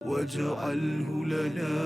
واجعله لنا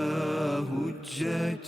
هجتين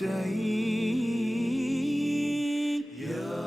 يا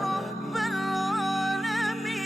رب العالمين.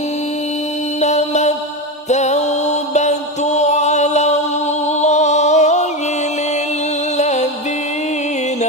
إنما التوبة على الله للذين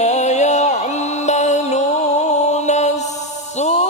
يعملون السوء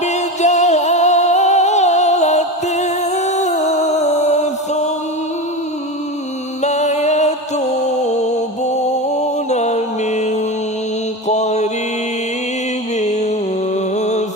بجهالة ثم يتوبون من قريب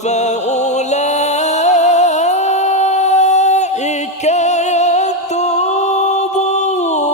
فأولئك يتوب الله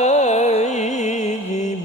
عليهم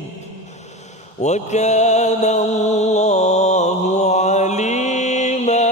وكان الله عليما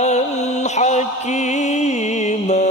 حكيما.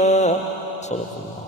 صدق الله.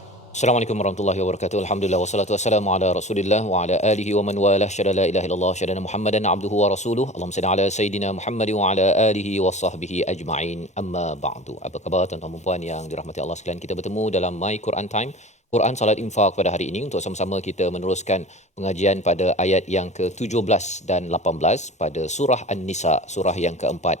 Assalamualaikum warahmatullahi wabarakatuh. Alhamdulillah wassalatu wassalamu ala Rasulillah wa ala alihi wa man walah. Syada la ilaha illallah, syada Muhammadan abduhu wa rasuluh. Allahumma salli ala sayidina Muhammad wa ala alihi wa sahbihi ajma'in. Amma ba'du. Apa khabar tuan-tuan dan puan yang dirahmati Allah sekalian? Kita bertemu dalam My Quran Time, Quran Salat Infak pada hari ini untuk sama-sama kita meneruskan pengajian pada ayat yang ke-17 dan 18 pada surah An-Nisa, surah yang keempat,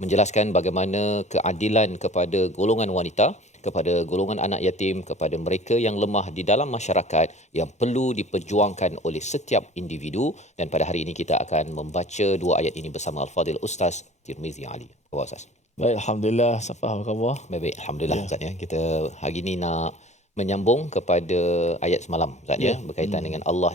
menjelaskan bagaimana keadilan kepada golongan wanita, kepada golongan anak yatim, kepada mereka yang lemah di dalam masyarakat yang perlu diperjuangkan oleh setiap individu. Dan pada hari ini kita akan membaca dua ayat ini bersama Al-Fadhil Ustaz Tirmizi Ali. Apa Ustaz? Baik, alhamdulillah. Safah khabar. Baik, alhamdulillah Ustaz ya. Kita hari ini nak menyambung kepada ayat semalam Ustaz ya, berkaitan dengan Allah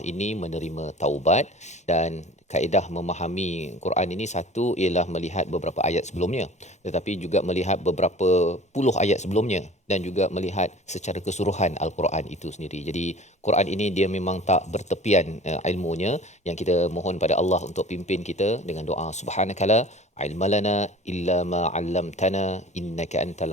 ini menerima taubat. Dan kaedah memahami Quran ini, satu ialah melihat beberapa ayat sebelumnya, tetapi juga melihat beberapa puluh ayat sebelumnya, dan juga melihat secara keseluruhan Al-Quran itu sendiri. Jadi Quran ini dia memang tak bertepian ilmunya, yang kita mohon pada Allah untuk pimpin kita dengan doa subhanakala ilmalana illa ma 'allamtana innaka antal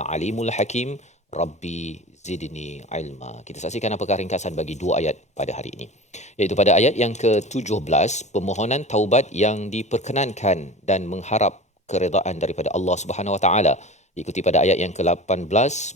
alimul hakim rabbi zidni ilma. Kita saksikan apakah ringkasan bagi dua ayat pada hari ini. Iaitu pada ayat yang ke-17, permohonan taubat yang diperkenankan dan mengharap keredaan daripada Allah Subhanahu Wa Taala. Ikuti pada ayat yang ke-18,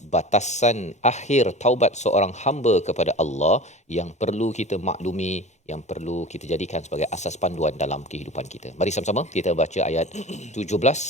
batasan akhir taubat seorang hamba kepada Allah yang perlu kita maklumi, yang perlu kita jadikan sebagai asas panduan dalam kehidupan kita. Mari sama-sama kita baca ayat 17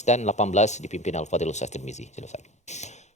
dan 18 dipimpin Al-Fadhil Ustaz Tirmizi. Silakan.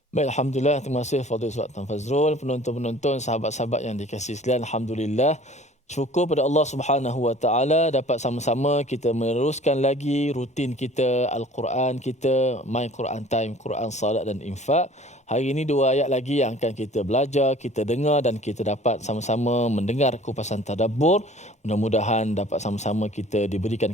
Baik, alhamdulillah. Terima kasih Fadil Ustaz Tan Fazrul, penonton-penonton, sahabat-sahabat yang dikasihi sekalian. Alhamdulillah. Syukur pada Allah Subhanahu Wa Taala dapat sama-sama kita meneruskan lagi rutin kita, Al-Quran kita, My Quran Time, Quran Salat dan Infak. Hari ini dua ayat lagi yang akan kita belajar, kita dengar dan kita dapat sama-sama mendengar kupasan tadabbur. Mudah-mudahan dapat sama-sama kita diberikan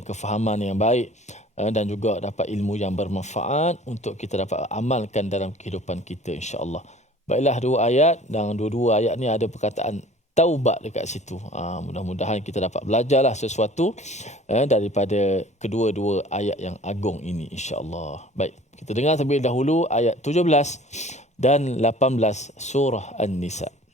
kefahaman yang baik dan juga dapat ilmu yang bermanfaat untuk kita dapat amalkan dalam kehidupan kita, insya-Allah. Baiklah, dua ayat, dan dua-dua ayat ni ada perkataan taubat dekat situ. Mudah-mudahan kita dapat belajarlah sesuatu daripada kedua-dua ayat yang agung ini, insya-Allah. Baik, kita dengar terlebih dahulu ayat 17 dan 18 surah An-Nisa.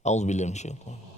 A'udzubillahi minasyaitanir.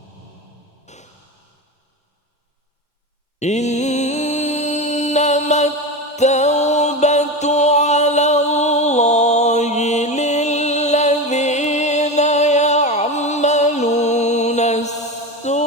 إنما التوبة على الله للذين يعملون السوء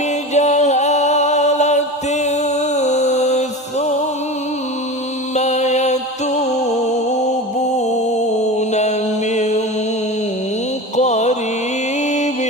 بجهالة ثم يتوبون من قريب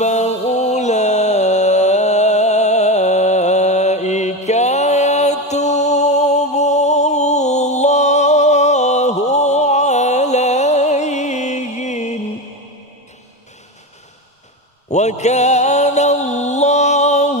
فأولئك يتوب الله عليهم وكان الله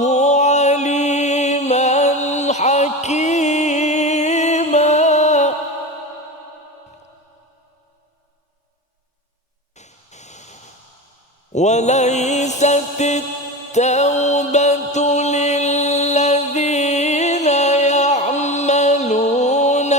عليما حكيما. وليست التوبة للذين يعملون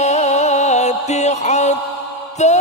السيئات حتى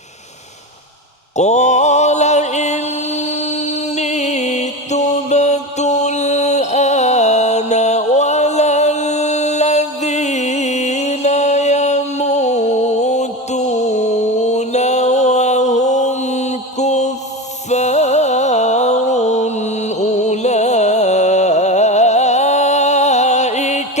أولئك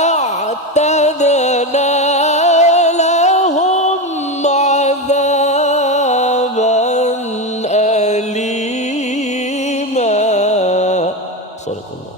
أعتدنا لهم عذابا أليما. صدق الله.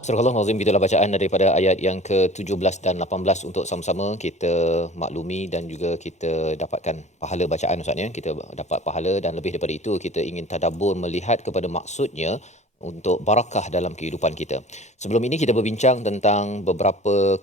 Surah Al-Azim, itulah bacaan daripada ayat yang ke-17 dan 18 untuk sama-sama kita maklumi dan juga kita dapatkan pahala bacaan Ustaz ya. Kita dapat pahala dan lebih daripada itu kita ingin tadabbur melihat kepada maksudnya untuk barakah dalam kehidupan kita. Sebelum ini kita berbincang tentang beberapa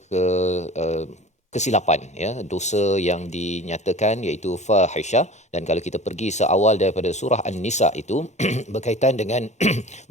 kesilapan ya, dosa yang dinyatakan iaitu fahisyah, dan kalau kita pergi seawal daripada surah An-Nisa itu berkaitan dengan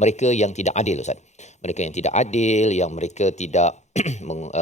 mereka yang tidak adil Ustaz. Mereka yang tidak adil, yang mereka tidak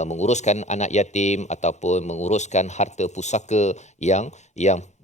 menguruskan anak yatim ataupun menguruskan harta pusaka yang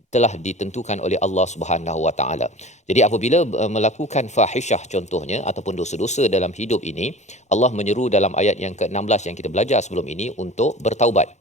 telah ditentukan oleh Allah Subhanahu Wa Taala. Jadi apabila melakukan fahisyah contohnya ataupun dosa-dosa dalam hidup ini, Allah menyeru dalam ayat yang ke-16 yang kita belajar sebelum ini untuk bertaubat.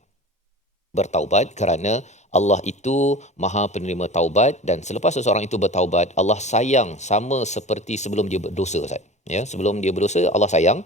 Bertaubat kerana Allah itu Maha penerima taubat, dan selepas seseorang itu bertaubat, Allah sayang sama seperti sebelum dia berdosa Ustaz. Ya, sebelum dia berdosa Allah sayang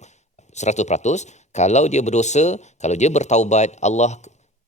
100%. Kalau dia berdosa, kalau dia bertaubat, Allah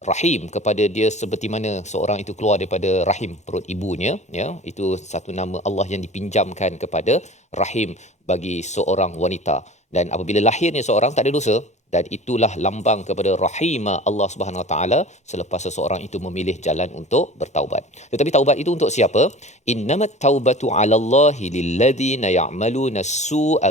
rahim kepada dia seperti mana seorang itu keluar daripada rahim perut ibunya, ya. Itu satu nama Allah yang dipinjamkan kepada rahim bagi seorang wanita. Dan apabila lahirnya seorang tak ada dosa, dan itulah lambang kepada rahimah Allah Subhanahu Wa Taala selepas seseorang itu memilih jalan untuk bertaubat. Tetapi taubat itu untuk siapa? Innamat taubatu 'alallahi lilladzina ya'maluna as-su'a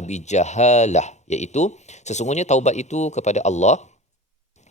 bijahalah, iaitu sesungguhnya taubat itu kepada Allah.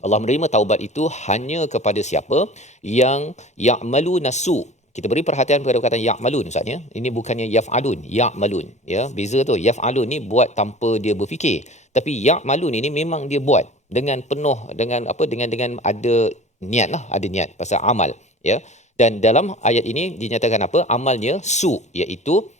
Allah menerima taubat itu hanya kepada siapa yang ya'maluna as-su'. Kita beri perhatian pada perkataan ya'malun Ustaz ya. Ini bukannya yaf'alun, ya'malun ya. Beza tu, yaf'alun ni buat tanpa dia berfikir. Tapi ya'malun ini memang dia buat dengan penuh, dengan ada niat lah, ada niat pasal amal ya. Dan dalam ayat ini dinyatakan apa? Amalnya su, iaitu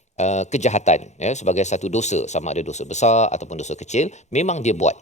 kejahatan ya, sebagai satu dosa, sama ada dosa besar ataupun dosa kecil, memang dia buat.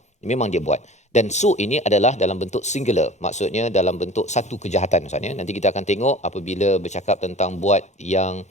Dan su ini adalah dalam bentuk singular, maksudnya dalam bentuk satu kejahatan maksudnya. Nanti kita akan tengok apabila bercakap tentang buat yang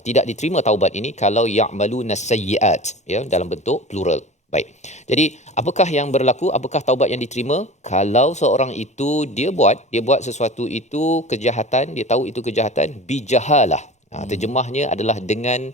tidak diterima taubat ini, kalau ya'maluna sayyi'at ya, dalam bentuk plural. Baik. Jadi apakah yang berlaku? Apakah taubat yang diterima? Kalau seorang itu dia buat sesuatu itu kejahatan, dia tahu itu kejahatan bijahalah. Terjemahnya adalah dengan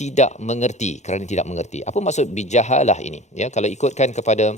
tidak mengerti, kerana tidak mengerti. Apa maksud bijahalah ini? Ya, kalau ikutkan kepada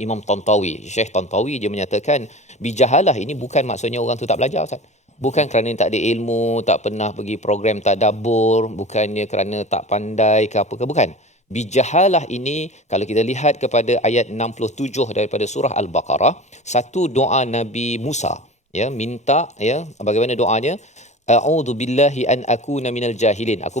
Imam Tantawi, Syekh Tantawi, dia menyatakan bijahalah ini bukan maksudnya orang tu tak belajar Ustaz. Bukan kerana tak ada ilmu, tak pernah pergi program tadabbur, bukannya kerana tak pandai ke apa ke, bukan. Bijahalah ini kalau kita lihat kepada ayat 67 daripada surah Al-Baqarah, satu doa Nabi Musa ya, minta ya, bagaimana doanya? A'udzu billahi an akuna minal jahilin. Aku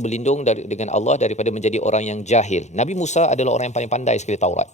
berlindung dengan Allah daripada menjadi orang yang jahil. Nabi Musa adalah orang yang paling pandai sekali Taurat.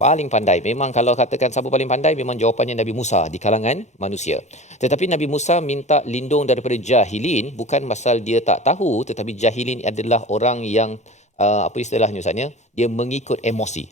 Paling pandai. Memang kalau katakan siapa paling pandai, memang jawapannya Nabi Musa di kalangan manusia. Tetapi Nabi Musa minta lindung daripada jahilin, bukan pasal dia tak tahu, tetapi jahilin adalah orang yang apa istilahnya Ustaz ya, dia mengikut emosi.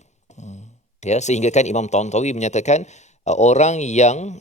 Ya, sehingga kan Imam Tantawi menyatakan orang yang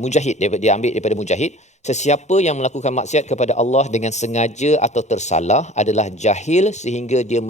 mujahid, dia ambil daripada mujahid, sesiapa yang melakukan maksiat kepada Allah dengan sengaja atau tersalah adalah jahil sehingga dia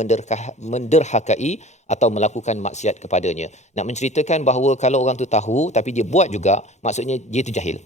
menderhakai atau melakukan maksiat kepadanya. Nak menceritakan bahawa kalau orang tu tahu tapi dia buat juga, maksudnya dia tu jahil.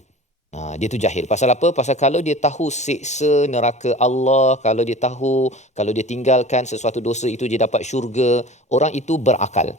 Dia tu jahil. Pasal apa? Pasal kalau dia tahu siksa neraka Allah, kalau dia tahu kalau dia tinggalkan sesuatu dosa itu dia dapat syurga, orang itu berakal.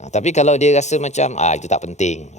Tapi kalau dia rasa macam itu tak penting,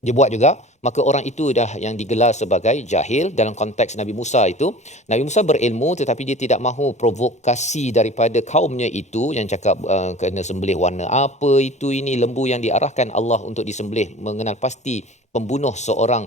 dia buat juga, maka orang itu dah yang digelar sebagai jahil. Dalam konteks Nabi Musa itu, Nabi Musa berilmu tetapi dia tidak mahu provokasi daripada kaumnya itu yang cakap kena sembelih warna apa itu, ini lembu yang diarahkan Allah untuk disembelih, mengenal pasti pembunuh seorang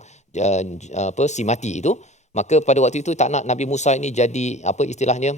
si mati itu. Maka pada waktu itu tak nak Nabi Musa ini jadi apa istilahnya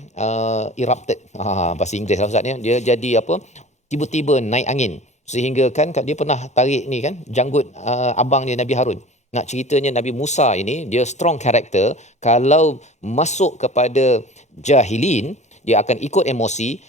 erupted, bahasa Inggeris lah Ustaz ya, dia jadi apa, tiba-tiba naik angin, sehingga kan dia pernah tarik ni kan janggut abang dia Nabi Harun. Nak ceritanya Nabi Musa ini dia strong character, kalau masuk kepada jahilin dia akan ikut emosi,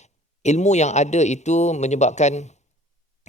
ilmu yang ada itu menyebabkan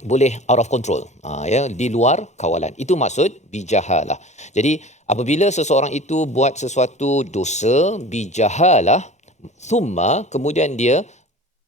boleh out of control, ya, di luar kawalan. Itu maksud bijahalah. Jadi apabila seseorang itu buat sesuatu dosa bijahalah, Thumma, kemudian dia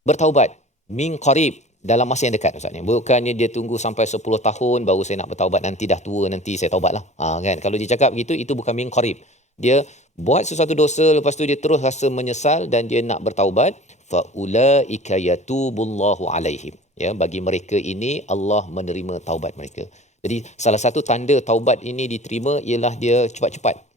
bertaubat min qarib, dalam masa yang dekat Ustaz ni. Bukannya dia tunggu sampai 10 tahun baru saya nak bertaubat, nanti dah tua nanti saya taubatlah. Kan, kalau dia cakap begitu itu bukan min qarib. Dia buat sesuatu dosa lepas tu dia terus rasa menyesal dan dia nak bertaubat, fa ulaika yatubullahu alaihim. Ya, bagi mereka ini Allah menerima taubat mereka. Jadi salah satu tanda taubat ini diterima ialah dia cepat-cepat.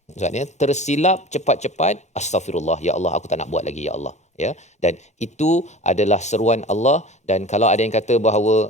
Maksudnya tersilap cepat-cepat, astagfirullah, ya Allah aku tak nak buat lagi ya Allah. Ya, dan itu adalah seruan Allah. Dan kalau ada yang kata bahawa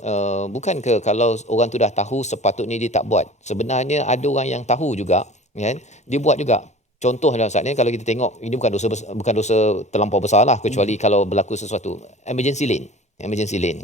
bukan ke kalau orang tu dah tahu sepatutnya dia tak buat, sebenarnya ada orang yang tahu juga, kan, dia buat juga. Contohnya Ustaz ni, kalau kita tengok ini bukan dosa terlampau besar lah, kecuali kalau berlaku sesuatu emergency lane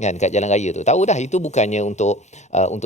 kan kat jalan raya tu, tahu dah itu bukannya untuk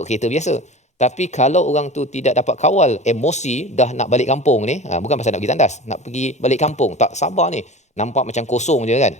kereta biasa. Tapi kalau orang tu tidak dapat kawal emosi, dah nak balik kampung ni, bukan pasal nak pergi tandas, nak pergi balik kampung, tak sabar ni, nampak macam kosong je kan.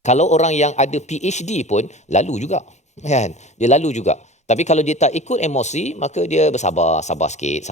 Kalau orang yang ada PhD pun lalu juga, kan, dia lalu juga. Tapi kalau dia tak ikut emosi, maka dia sabar sikit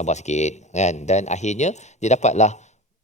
kan, dan akhirnya dia dapatlah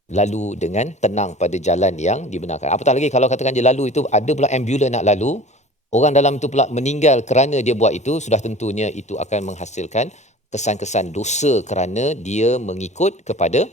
lalu dengan tenang pada jalan yang dibenarkan. Apatah lagi kalau katakan dia lalu itu ada pula ambulan nak lalu, orang dalam itu pula meninggal kerana dia buat itu, sudah tentunya itu akan menghasilkan kesan-kesan dosa kerana dia mengikut kepada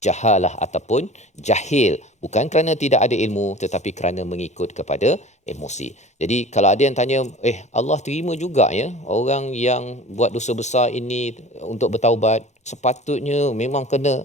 jahalah ataupun jahil, bukan kerana tidak ada ilmu tetapi kerana mengikut kepada emosi. Jadi kalau ada yang tanya, Allah terima juga ya orang yang buat dosa besar ini untuk bertaubat, sepatutnya memang kena.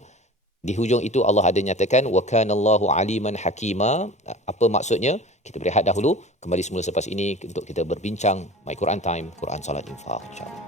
Di hujung itu Allah ada nyatakan wa kanallahu aliman hakima. Apa maksudnya? Kita berehat dahulu, kembali semula selepas ini untuk kita berbincang My Quran Time, Quran Salat Infaq, insya-Allah.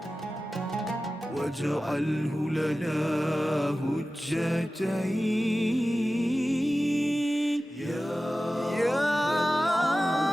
واجعله لنا هجتين يا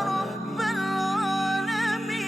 رب العالمين.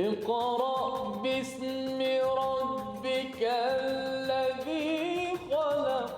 اقرأ باسم ربك الذي خلق.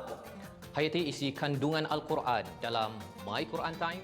Hayati isi kandungan Al-Quran dalam My Quran Time.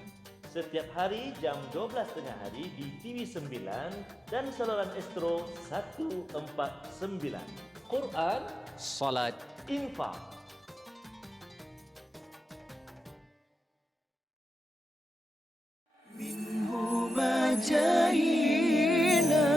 Setiap hari jam 12.30 hari di TV9 dan saluran Astro 149. Quran, Salat, Infaq. منهما جاهينا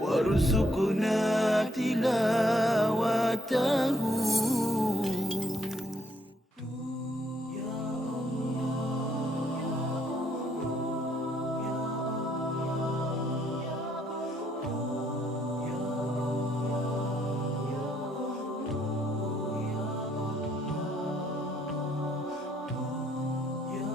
وارزقنا تلاوته.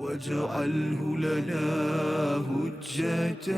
واجعله لنا هجتين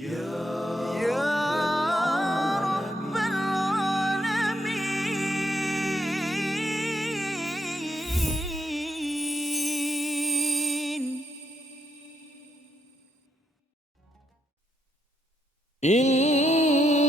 يا رب العالمين.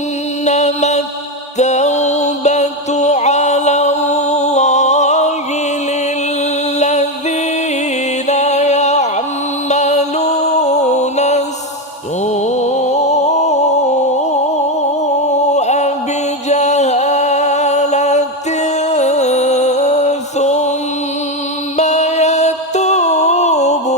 إنما التوبة على الله للذين يعملون السوء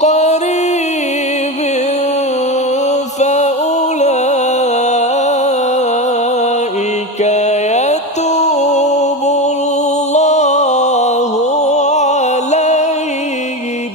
قريب فأولئك يتوب الله عليهم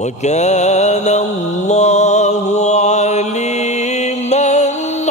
وكان الله عليما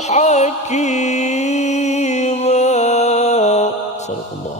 حكيما. صدق الله.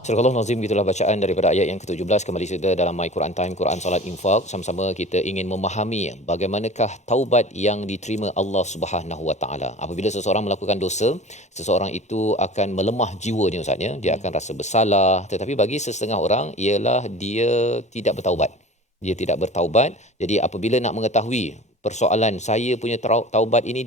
Surah Al-Nazim, gitulah bacaan daripada ayat yang ke-17. Kembali kita dalam My Quran Time, Quran Salat Infak. Sama-sama kita ingin memahami bagaimanakah taubat yang diterima Allah Subhanahu Wa Taala. Apabila seseorang melakukan dosa, seseorang itu akan melemah jiwanya, Ustaz ya. Dia akan rasa bersalah. Tetapi bagi setengah orang ialah dia tidak bertaubat. Dia tidak bertaubat. Jadi apabila nak mengetahui persoalan saya punya taubat ini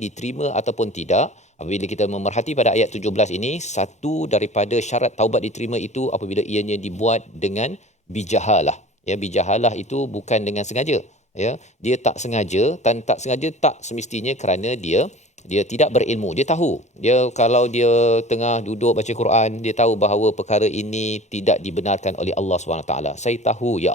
diterima ataupun tidak, apabila kita memerhati pada ayat 17 ini, satu daripada syarat taubat diterima itu apabila ianya dibuat dengan bijahalah. Ya, bijahalah itu bukan dengan sengaja. Ya, dia tak sengaja, tak sengaja tak semestinya kerana dia tidak berilmu. Dia tahu. Dia kalau dia tengah duduk baca Quran, dia tahu bahawa perkara ini tidak dibenarkan oleh Allah SWT. Saya tahu ya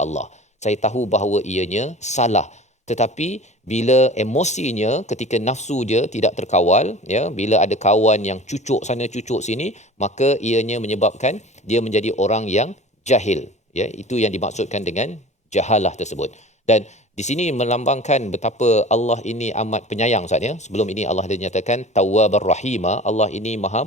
Allah. Saya tahu bahawa ianya salah. Tetapi bila emosinya, ketika nafsu dia tidak terkawal, ya, bila ada kawan yang cucuk sana cucuk sini, maka ianya menyebabkan dia menjadi orang yang jahil. Ya, itu yang dimaksudkan dengan jahalah tersebut. Dan di sini melambangkan betapa Allah ini amat penyayang, Ustaz ya. Sebelum ini Allah dinyatakan Tawwabar Rahimah, Allah ini Maha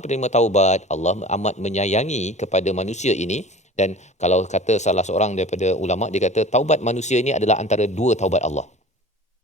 penerima taubat, Allah amat menyayangi kepada manusia ini. Dan kalau kata salah seorang daripada ulama, dia kata taubat manusia ini adalah antara dua taubat Allah.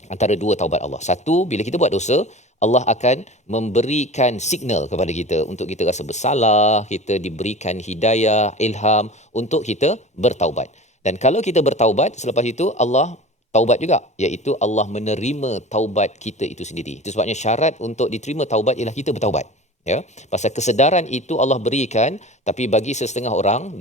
Antara dua taubat Allah. Satu, bila kita buat dosa, Allah akan memberikan signal kepada kita untuk kita rasa bersalah, kita diberikan hidayah, ilham untuk kita bertaubat. Dan kalau kita bertaubat, selepas itu Allah taubat juga, iaitu Allah menerima taubat kita itu sendiri. Itu sebabnya syarat untuk diterima taubat ialah kita bertaubat. Ya, pasal kesedaran itu Allah berikan, tapi bagi setengah orang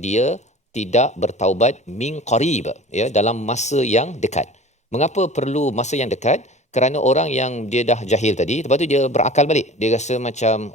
dia tidak bertaubat min qarib, ya, dalam masa yang dekat. Mengapa perlu masa yang dekat? Kerana orang yang dia dah jahil tadi, lepas tu dia berakal balik. Dia rasa macam,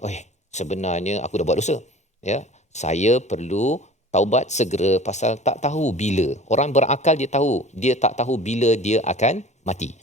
sebenarnya aku dah buat dosa. Ya, saya perlu taubat segera pasal tak tahu bila. Orang berakal dia tahu, dia tak tahu bila dia akan mati.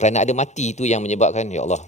Kerana ada mati itu yang menyebabkan, ya Allah,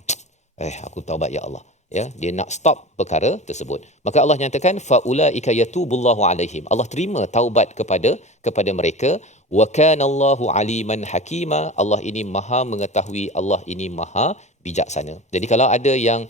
aku taubat ya Allah. Ya, dia nak stop perkara tersebut. Maka Allah nyatakan faulaika yatubullahu alaihim. Allah terima taubat kepada mereka. Wa kanallahu aliman hakima. Allah ini Maha mengetahui, Allah ini Maha bijaksana. Jadi kalau ada yang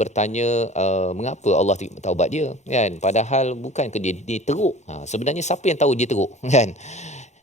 bertanya mengapa Allah taubat dia, kan? Padahal bukan ke dia teruk. Sebenarnya siapa yang tahu dia teruk, kan?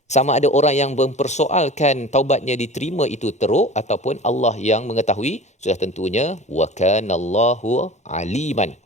Sama ada orang yang mempersoalkan taubatnya diterima itu teruk ataupun Allah yang mengetahui, sudah tentunya wa kanallahu aliman.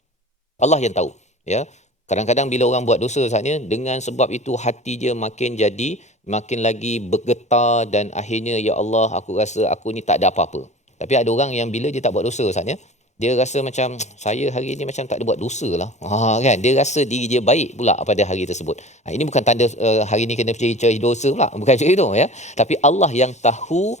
Allah yang tahu, ya. Kadang-kadang bila orang buat dosa sahaja, dengan sebab itu hati dia makin lagi bergetar dan akhirnya ya Allah, aku rasa aku ni tak ada apa-apa. Tapi ada orang yang bila dia tak buat dosa sahaja, dia rasa macam saya hari ni macam tak ada buat dosa lah. Kan? Dia rasa diri dia baik pula pada hari tersebut. Ini bukan tanda hari ni kena cari dosa pula. Bukan macam itu, ya. Tapi Allah yang tahu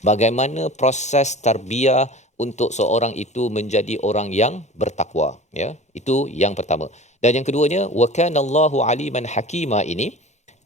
bagaimana proses tarbiyah untuk seorang itu menjadi orang yang bertakwa, ya. Itu yang pertama. Dan yang keduanya, wa kanallahu aliman hakima, ini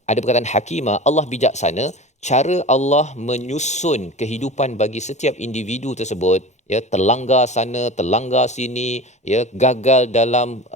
ada perkataan hakima, Allah bijaksana. Cara Allah menyusun kehidupan bagi setiap individu tersebut, ya, terlanggar sana, terlanggar sini, ya, gagal dalam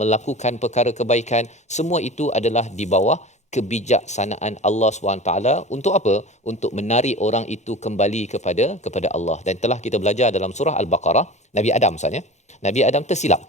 melakukan perkara kebaikan, semua itu adalah di bawah kebijaksanaan Allah SWT. Untuk apa? Untuk menarik orang itu kembali kepada Allah. Dan telah kita belajar dalam surah Al-Baqarah, Nabi Adam misalnya, Nabi Adam tersilap.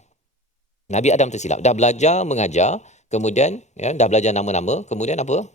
Dah belajar mengajar, kemudian, ya, dah belajar nama-nama, kemudian apa?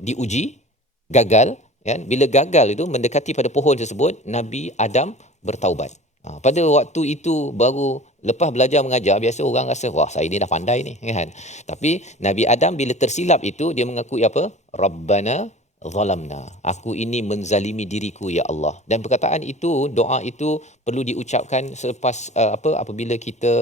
Diuji, gagal, kan? Bila gagal itu mendekati pada pohon tersebut, Nabi Adam bertaubat. Pada waktu itu baru lepas belajar mengajar, biasa orang rasa wah saya ni dah pandai ni, kan. Tapi Nabi Adam bila tersilap itu dia mengakui apa? Rabbana zalamna. Aku ini menzalimi diriku ya Allah. Dan perkataan itu, doa itu perlu diucapkan selepas apabila kita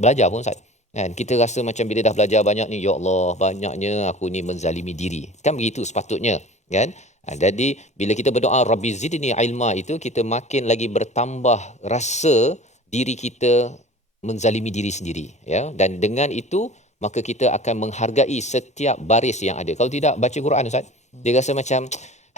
belajar pun, Ustaz. Kan, kita rasa macam bila dah belajar banyak ni, ya Allah, banyaknya aku ni menzalimi diri. Kan begitu sepatutnya, kan? Jadi bila kita berdoa Rabbi zidni ilma, itu kita makin lagi bertambah rasa diri kita menzalimi diri sendiri, ya. Dan dengan itu maka kita akan menghargai setiap baris yang ada. Kalau tidak baca Quran, Ustaz, Dia rasa macam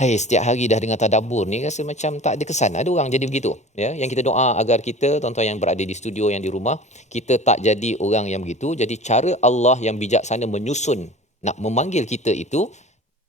setiap hari dah dengar tadabbur ni rasa macam tak ada kesan. Ada orang jadi begitu, ya. Yang kita doa agar kita, tuan-tuan yang berada di studio, yang di rumah, kita tak jadi orang yang begitu. Jadi cara Allah yang bijaksana menyusun nak memanggil kita itu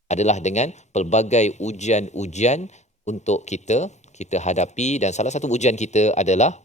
adalah dengan pelbagai ujian-ujian untuk kita hadapi, dan salah satu ujian kita adalah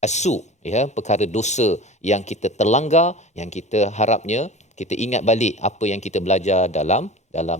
asu, ya, perkara dosa yang kita terlanggar, yang kita harapnya kita ingat balik apa yang kita belajar dalam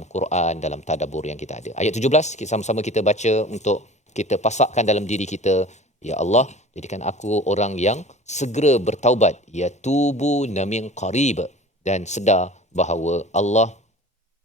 Quran, dalam tadabbur yang kita ada. Ayat 17 sama-sama kita baca untuk kita pasakkan dalam diri kita. Ya Allah, jadikan aku orang yang segera bertaubat, ya tubu min qarib, dan sedar bahawa Allah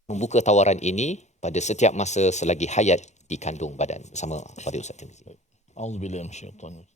membuka tawaran ini pada setiap masa selagi hayat di kandung badan. Bersama Fadil Ustaz Tirmizi. A'udzubillahi minasyaitanir rajim.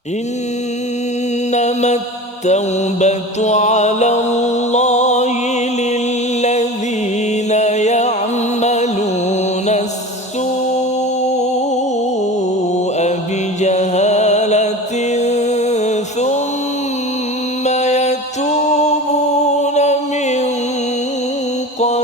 إنما التوبة على الله للذين يعملون السوء بجهالة ثم يتوبون من قريب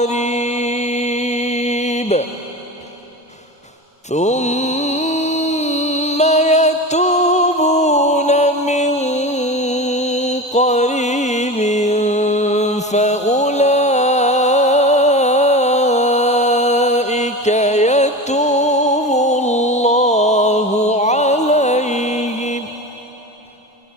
فأولئك يتوب الله عليهم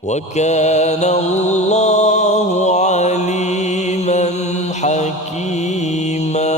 وكان الله عليما حكيما.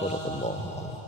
صدق الله.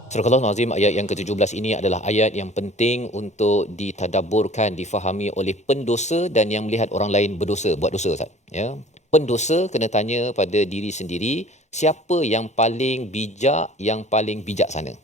Surah Al-Azim ayat yang ke-17 ini adalah ayat yang penting untuk ditadabburkan, difahami oleh pendosa dan yang melihat orang lain berdosa, buat dosa, Ustaz. Ya. Pendosa kena tanya pada diri sendiri, siapa yang paling bijak, yang paling bijaksana?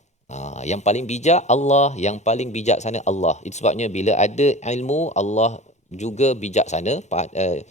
Yang paling bijak Allah, yang paling bijaksana Allah. Itu sebabnya bila ada ilmu, Allah juga bijaksana,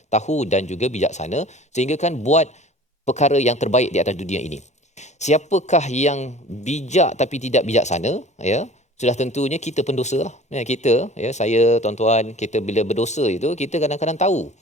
tahu dan juga bijaksana, sehingga kan buat perkara yang terbaik di atas dunia ini. Siapakah yang bijak tapi tidak bijaksana, ya, sudah tentunya kita pendosa lah. Ya, kita, ya, saya, tuan-tuan, kita bila berdosa itu kita kadang-kadang tahu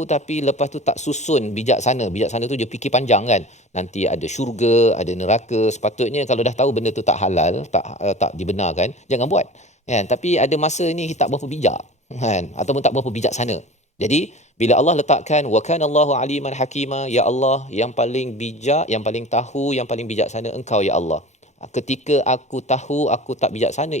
tapi lepas tu tak susun bijaksana. Bijaksana tu je fikir panjang kan, nanti ada syurga, ada neraka. Sepatutnya kalau dah tahu benda tu tak halal, tak dibenarkan, jangan buat kan. Tapi ada masa ni tak berapa bijak kan, ataupun tak berapa bijaksana. Jadi bila Allah letakkan wa kana Allahu aliman hakima, ya Allah yang paling bijak, yang paling tahu, yang paling bijaksana engkau ya Allah. Ketika aku tahu aku tak bijaksana,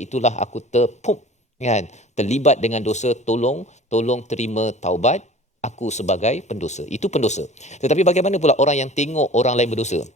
itulah aku terlibat dengan dosa, tolong terima taubat aku sebagai pendosa. Itu pendosa. Tetapi bagaimana pula orang yang tengok orang lain berdosa?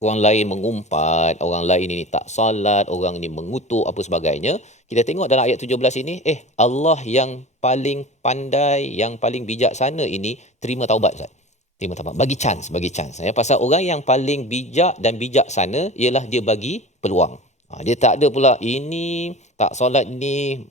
Orang lain mengumpat, orang lain ini tak salat, orang ini mengutuk apa sebagainya. Kita tengok dalam ayat 17 ini, Allah yang paling pandai, yang paling bijaksana ini terima taubat, Ustaz. Terima taubat. Bagi chance. Ya, pasal orang yang paling bijak dan bijaksana ialah dia bagi peluang. Dia tak ada pula ini tak solat ni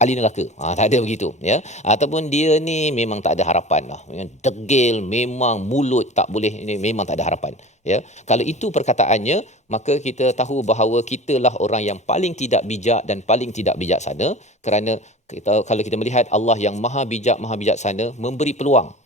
ahli neraka. Tak ada begitu, ya. Ataupun dia ni memang tak ada harapan lah. Degil, memang mulut tak boleh, ini memang tak ada harapan, ya. Kalau itu perkataannya, maka kita tahu bahawa kitalah orang yang paling tidak bijak dan paling tidak bijaksana, kerana kalau kita melihat Allah yang maha bijak, maha bijaksana memberi peluang.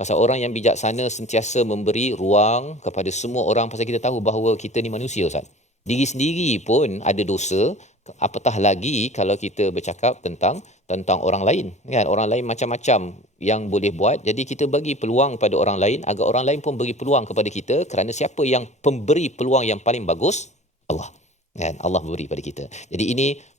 Pasal orang yang bijaksana sentiasa memberi ruang kepada semua orang, pasal kita tahu bahawa kita ni manusia, Ustaz. Diri sendiri pun ada dosa, apatah lagi kalau kita bercakap tentang orang lain, kan? Orang lain macam-macam yang boleh buat. Jadi kita bagi peluang pada orang lain agar orang lain pun beri peluang kepada kita, kerana siapa yang pemberi peluang yang paling bagus? Allah. Kan? Allah beri pada kita. Jadi ini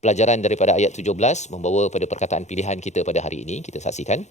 pelajaran daripada ayat 17 membawa pada perkataan pilihan kita pada hari ini. Kita saksikan.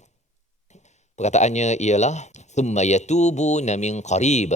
Perkataannya ialah thumma yatubuna min qarib.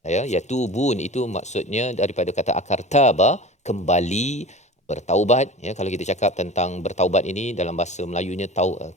Ya, yatubun itu maksudnya daripada kata akar taba, kembali, bertaubat. Ya, kalau kita cakap tentang bertaubat ini dalam bahasa Melayunya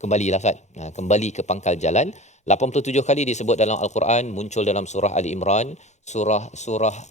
kembalilah, Ustaz. Kembali ke pangkal jalan. 87 kali disebut dalam Al-Quran, muncul dalam surah Ali Imran, surah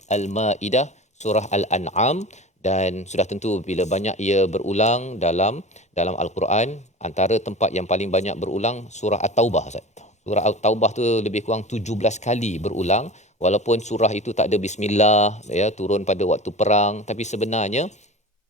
Al-Maidah, surah Al-An'am, dan sudah tentu bila banyak ia berulang dalam Al-Quran, antara tempat yang paling banyak berulang surah At-Taubah, Ustaz. Surah At-Taubah tu lebih kurang 17 kali berulang, walaupun surah itu tak ada bismillah, ya, turun pada waktu perang, tapi sebenarnya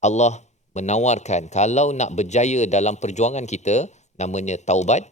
Allah menawarkan kalau nak berjaya dalam perjuangan kita, namanya taubat,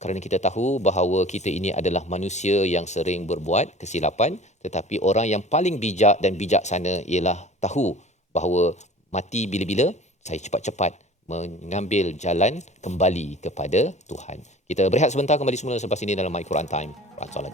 kerana kita tahu bahawa kita ini adalah manusia yang sering berbuat kesilapan, tetapi orang yang paling bijak dan bijaksana ialah tahu bahawa mati bila-bila, saya cepat-cepat mengambil jalan kembali kepada Tuhan. Kita berehat sebentar, kembali semula selepas ini dalam My Quran Time. Quran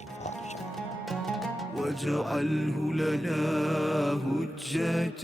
واجعله لنا هجتين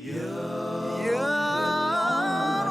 يا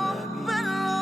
رب العالمين.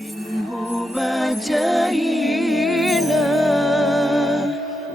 منهما جاهينا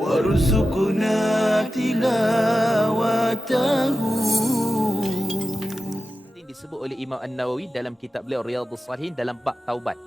وارزقنا تلاوته. Disebut oleh Imam An-Nawawi dalam kitab beliau Riyadhus Shalihin dalam bab taubat.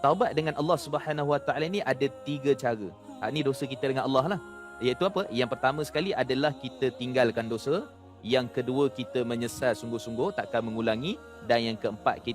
Taubat dengan Allah Subhanahu Wa Taala ni ada 3 cara. Ni dosa kita dengan Allah lah. Iaitu apa? Yang pertama sekali adalah kita tinggalkan dosa. Yang kedua, kita menyesal sungguh-sungguh, takkan mengulangi. Dan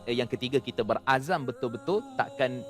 yang ketiga, kita berazam betul-betul takkan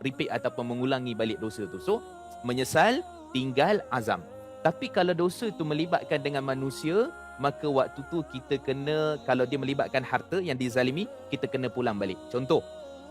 repeat ataupun mengulangi balik dosa tu. So, menyesal, tinggal, azam. Tapi kalau dosa tu melibatkan dengan manusia, maka waktu tu kita kena, kalau dia melibatkan harta yang dizalimi, kita kena pulang balik. Contoh,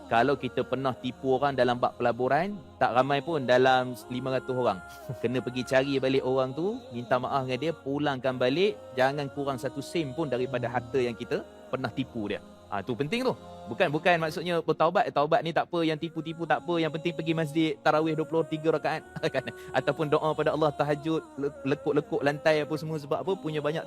kalau kita pernah tipu orang dalam bab pelaburan, tak ramai pun, dalam 500 orang. Kena pergi cari balik orang tu, minta maaf dengan dia, pulangkan balik, jangan kurang 1 sen pun daripada harta yang kita pernah tipu dia. Tu penting tu. Bukan maksudnya bertaubat. Taubat ni tak apa, yang tipu-tipu tak apa, yang penting pergi masjid tarawih 23 rakaat kan. Ataupun doa pada Allah tahajud, lekuk-lekuk lantai apa semua, sebab apa? Punya banyak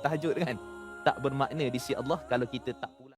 tahajud kan. Tak bermakna di sisi Allah kalau kita tak pulang.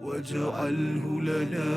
واجعله لنا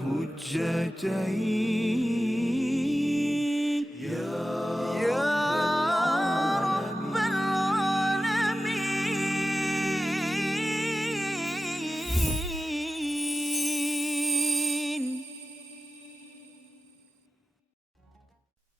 هجتين يا رب العالمين.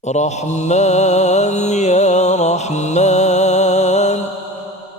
رحمن يا رحمن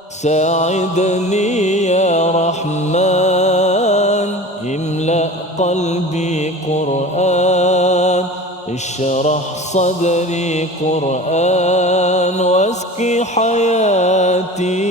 ساعدني يا رحمن املأ قلبي قرآن اشرح صدري قرآن واسقي حياتي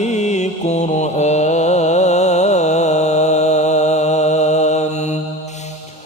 قرآن.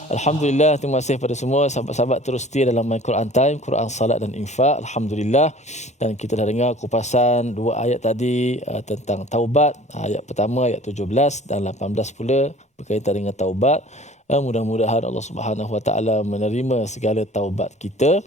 Alhamdulillah, terima kasih pada semua sahabat-sahabat terus setia dalam My Quran Time, Quran, Salat dan Infak. Alhamdulillah. Dan kita dah dengar kupasan 2 ayat tadi tentang taubat. Ayat pertama, ayat 17 dan 18 pula berkaitan dengan taubat. Mudah-mudahan Allah Subhanahu Wa Taala menerima segala taubat kita.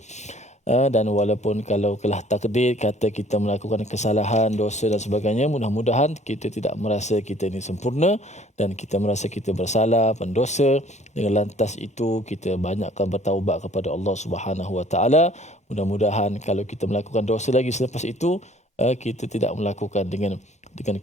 Dan walaupun kalau telah takdir kata kita melakukan kesalahan, dosa dan sebagainya, mudah-mudahan kita tidak merasa kita ini sempurna dan kita merasa kita bersalah, pendosa. Dengan lantas itu kita banyakkan bertaubat kepada Allah Subhanahu Wa Taala. Mudah-mudahan kalau kita melakukan dosa lagi selepas itu, kita tidak melakukan dengan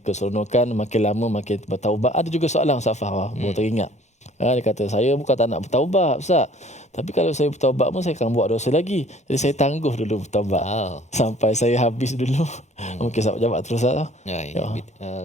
keseronokan, makin lama makin bertaubat. Ada juga soalan Ustaz Fah, baru teringat. Dia kata, saya bukan tak nak bertaubat Ustaz, tapi kalau saya bertaubat pun saya akan buat dosa lagi. Jadi saya tangguh dulu bertaubat sampai saya habis dulu. Mungkin sahabat-sahabat terus lah.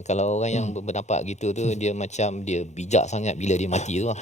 Kalau orang yang berpendapat gitu tu, dia macam dia bijak sangat bila dia mati tu lah.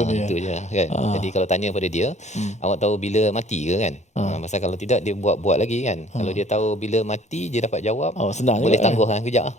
Itu je kan. Jadi kalau tanya pada dia, awak tahu bila mati ke kan? Pasal kalau tidak dia buat lagi kan. Kalau dia tahu bila mati, dia dapat jawab, senang boleh juga, tangguh kan kejap.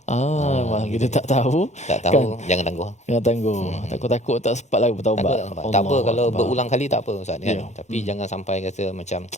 Kita tak tahu kan? Jangan tangguh. Jangan tangguh. Takut-takut takut tak sempat lagi bertaubat. Tak apa kalau Akbar. berulang kali tak apa Ustaz kan. Ya. Tapi jangan sampai kata macam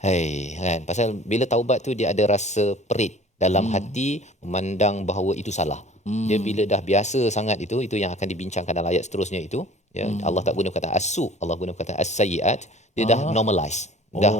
kan. Pasal bila taubat tu dia ada rasa perit dalam hati memandang bahawa itu salah. Dia bila dah biasa sangat itu yang akan dibincangkan dalam ayat seterusnya itu, ya. Allah tak guna kata as-su, Allah guna kata as-sayyiat, dia dah normalize. Dah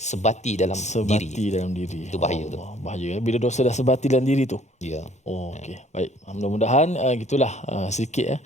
sebati dalam diri. Sebati dalam diri. Itu bahaya tu. Allah, bahaya. Bila dosa dah sebati dalam diri tu. Ya. Oh, okey. Baik. Mudah-mudahan gitulah sikit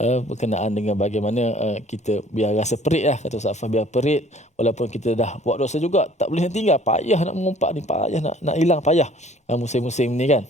berkenaan dengan bagaimana kita biar rasa perit lah, kata Ustaz Fah, biar perit walaupun kita dah buat dosa juga, tak boleh tinggal, payah nak mengumpat ni, payah nak hilang, payah musim-musim ni kan.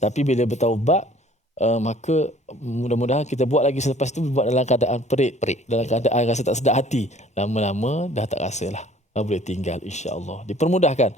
Tapi bila bertaubat, maka mudah-mudahan kita buat lagi selepas tu buat dalam keadaan perit. Dalam keadaan rasa tak sedap hati, lama-lama dah tak rasa lah, boleh tinggal, insya-Allah. Dipermudahkan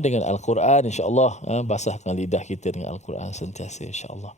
dengan Al-Quran, insya-Allah, basahkan lidah kita dengan Al-Quran sentiasa, insya-Allah.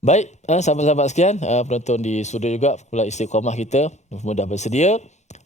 Baik, sahabat-sahabat sekalian, penonton di studio juga, pula Istiqamah kita mudah bersedia.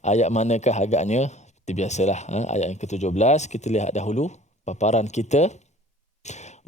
Ayat manakah agaknya? Seperti biasalah, ayat yang ke-17 kita lihat dahulu paparan kita.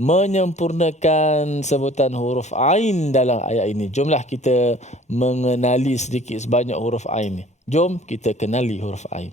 Menyempurnakan sebutan huruf Ain dalam ayat ini. Jomlah kita mengenali sedikit sebanyak huruf Ain ni. Jom kita kenali huruf Ain.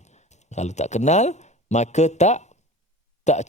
Kalau tak kenal, maka tak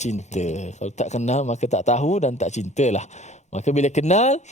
cinta. Kalau tak kenal, maka tak tahu dan tak cintalah. Maka bila kenal,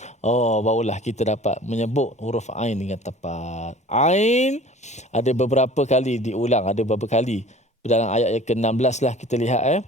barulah kita dapat menyebut huruf Ain dengan tepat. Ain ada beberapa kali diulang, ada beberapa kali. Dalam ayat yang ke-16 lah kita lihat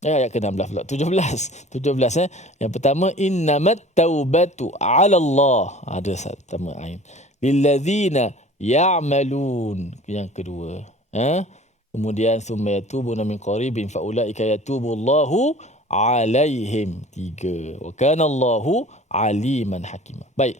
ayat ke-16 pula. 17 Yang pertama, innamat taubatu 'ala Allah. Ada sama Ain. Lillazina ya'malun. Yang kedua, kemudian summa yatubuna min qaribin faulaika yatubullahu alaihim. 3. Wa kana Allahu aliman hakima. Baik.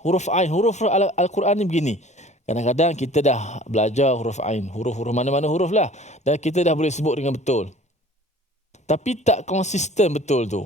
Huruf Ain, huruf Al-Quran ni begini. Kadang-kadang kita dah belajar huruf Ain, huruf-huruf mana-mana huruf lah, dan kita dah boleh sebut dengan betul. Tapi tak konsisten betul tu.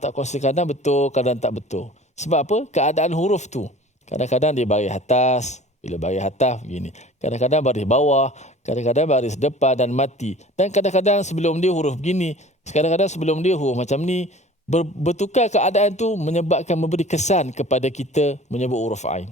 Tak konsisten, kadang betul, kadang tak betul. Sebab apa? Keadaan huruf tu. Kadang-kadang dia baris atas, bila baris atas begini. Kadang-kadang baris bawah, kadang-kadang baris depan dan mati. Dan kadang-kadang sebelum dia huruf begini, kadang-kadang sebelum dia huruf macam ni. Bertukar keadaan tu menyebabkan memberi kesan kepada kita menyebut huruf Ain.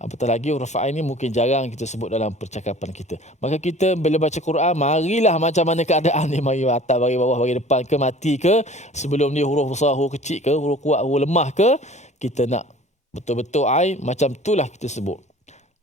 Apatah lagi huruf Ain ni mungkin jarang kita sebut dalam percakapan kita. Maka kita bila baca Quran, marilah macam mana keadaan ni. Mari atas, mari bawah, mari depan ke, mati ke, sebelum dia huruf besar, huruf kecil ke, huruf kuat, huruf lemah ke. Kita nak betul-betul Ain, macam itulah kita sebut.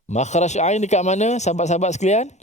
Makhraj Ain dekat mana, sahabat-sahabat sekalian?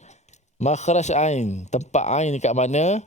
Makhraj Ain, tempat Ain dekat mana?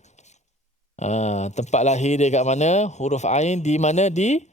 Tempat lahir dia kat mana? Huruf Ain di mana? Di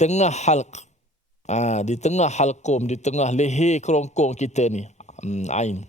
tengah halq. Di tengah halqum, di tengah leher kerongkong kita ni. Ain.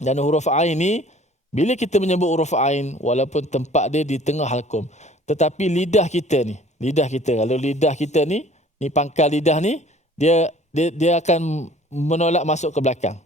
Dan huruf Ain ni, bila kita menyebut huruf Ain, walaupun tempat dia di tengah halqum, tetapi lidah kita ni, kalau lidah kita ni pangkal lidah ni, dia akan menolak masuk ke belakang.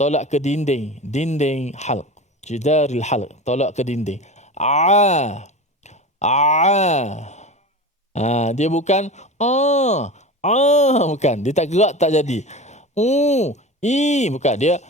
Tolak ke dinding halq. Jidaril halq, tolak ke dinding. Dia bukan bukan, dia tak gerak, tak jadi. Bukan, dia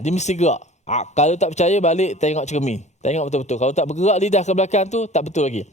dia mesti gerak. Kalau tak percaya, balik tengok cermin, tengok betul-betul. Kalau tak bergerak lidah ke belakang tu, tak betul lagi.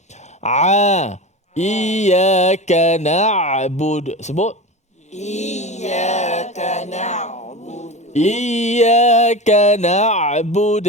Iyyaka na'bud. Sebut. Iyyaka na'bud. Iyyaka na'bud.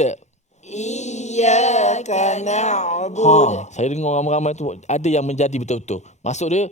Iyyaka na'bud. Saya dengar ramai-ramai tu ada yang menjadi betul-betul. Maksud dia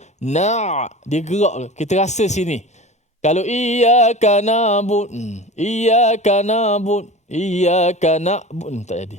dia gerak, kita rasa sini. Kalau iyyaka na'bud, iyyaka na'bud, iyyaka na'bud, tak jadi.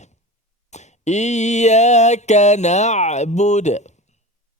Iyyaka na'bud.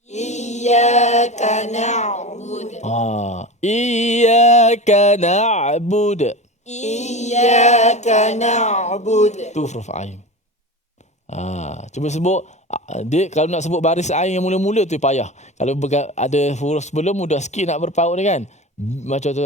Iyyaka na'bud. Iyyaka na'bud. Iyyaka na'bud. Tu huruf Ain. Cuba sebut. Dia kalau nak sebut baris Ain yang mula-mula tu payah. Kalau ada huruf sebelum, mudah sikit nak berpaut ni kan. Macam tu.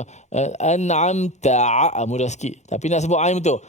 An'amta, mudah sikit. Tapi nak sebut Ain betul.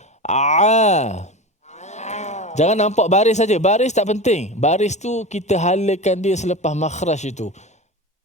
Jangan nampak baris saja. Baris tak penting. Baris tu kita halakan dia selepas makhraj itu.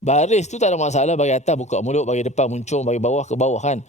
Baris tu tak ada masalah. Bagi atas buka mulut, bagi depan muncung, bagi bawah ke bawah kan.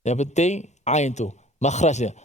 Yang penting Ain tu makhraj dia.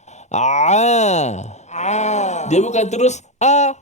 Dia bukan terus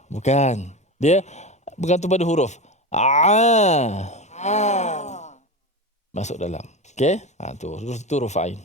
bukan. Dia bergantung pada huruf. masuk dalam. Okey? Tu huruf ain.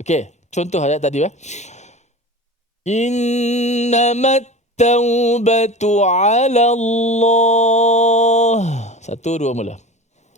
Okey, contoh ayat tadi Innamat taubatu 'ala Allah. 1 2 mula.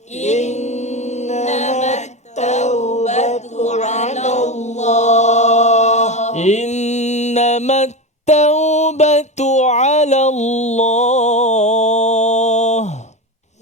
Innamat taubatu 'ala Allah. Innamat taubatu 'ala Allah.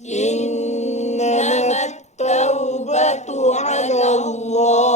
Innamat taubatu 'ala Allah.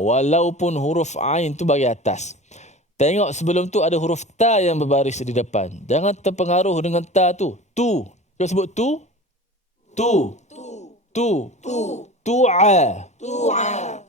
Walaupun huruf ain tu bagi atas. Tengok sebelum tu ada huruf ta yang berbaris di depan. Jangan terpengaruh dengan ta tu. Tu. Kita sebut tu. Tu. Tu. Tu'a.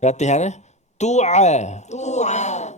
Latihan Tu'a.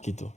Gitu.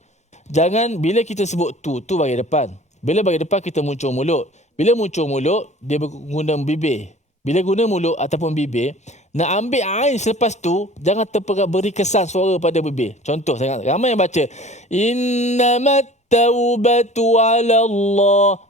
Jangan bila kita sebut tu bagi depan. Bila bagi depan kita muncul mulut. Bila muncul mulut dia guna bibir. Bila guna mulut ataupun bibir, nak ambil ain selepas tu, jangan beri kesan suara pada bibir. Contoh, ramai yang baca. Innamat taubatu 'ala Allah.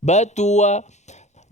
Batua.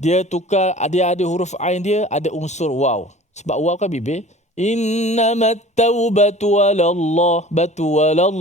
Dia tukar, dia ada huruf ain dia, ada unsur waw. Sebab waw kan bibir. Innamat taubatu 'ala Allah. Batu 'ala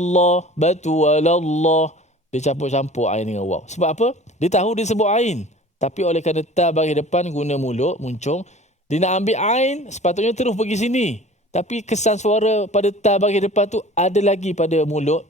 Allah. Dia campur-campur ain dengan waw. Sebab apa? Dia tahu dia sebut ain. Tapi oleh kerana ta bagi depan guna mulut, muncung, dia nak ambil ain, sepatutnya terus pergi sini. Tapi kesan suara pada ta bagi depan tu ada lagi pada mulut.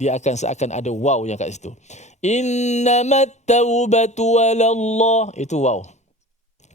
Dia akan seakan ada waw yang kat situ. Innamat taubatu 'ala Allah. Itu waw.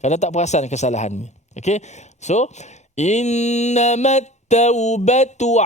Kadang tak perasan kesalahan ni. Okey. So, innamat taubatu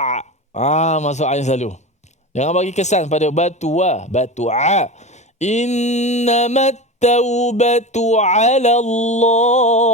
masuk ain selalu. Jangan bagi kesan pada batu'a. Innamat taubatu 'ala Allah.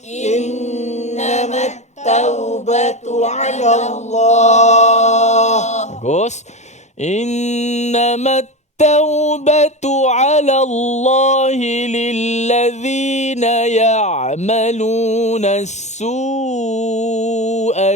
Innamat taubatu 'ala Allah. Bagus. Innamat taubatu 'ala Allah lilladzina ya'maluna as-su'a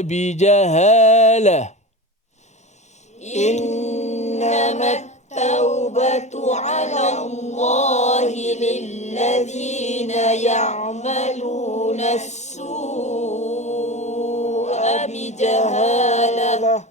bijahalah. Innamat taubatu 'ala Allah lilladzina ya'maluna as-su'a bijahalah.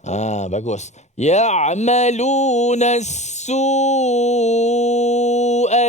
Bagus. Ya'maluna as-su'a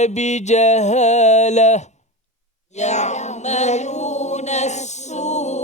bijahalah. Ya'maluna as-su'a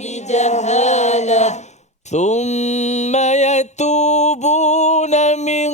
bijahalah. ثم يتوبون من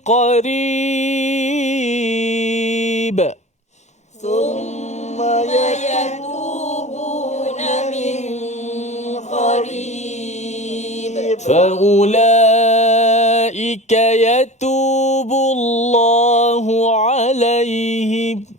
قريب. ثم يتوبون من قريب. فأولئك يتوب الله عليهم.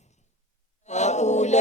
فأولئك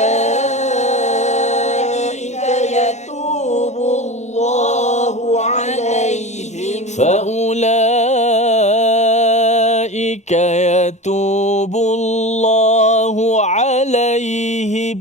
يتوب الله عليهم. فأولئك يتوب الله عليهم.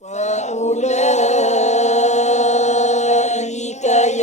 فأولئك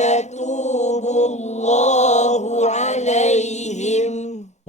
يتوب الله عليهم.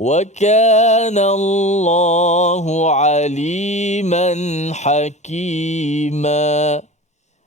وكان الله عليما حكيما.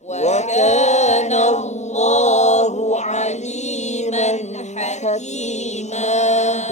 وكان الله عليما حكيما.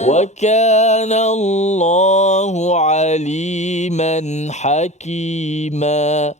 وكان الله عليما حكيما.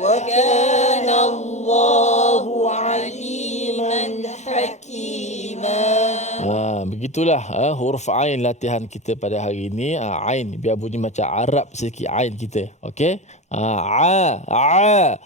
وكان الله عليما حكيما. Begitulah huruf ain latihan kita pada hari ini. Ain biar bunyi macam Arab sikit ain kita. Okey? Ai,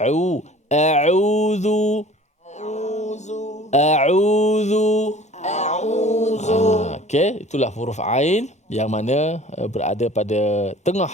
au, a'udhu, a'udhu. Okey, itulah huruf ain yang mana berada pada tengah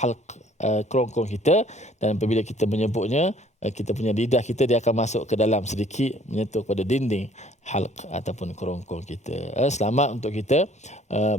kerongkong kita, dan apabila kita menyebutnya, kita punya lidah kita dia akan masuk ke dalam sedikit menyentuh pada dinding halq ataupun kerongkong kita. Selamat untuk kita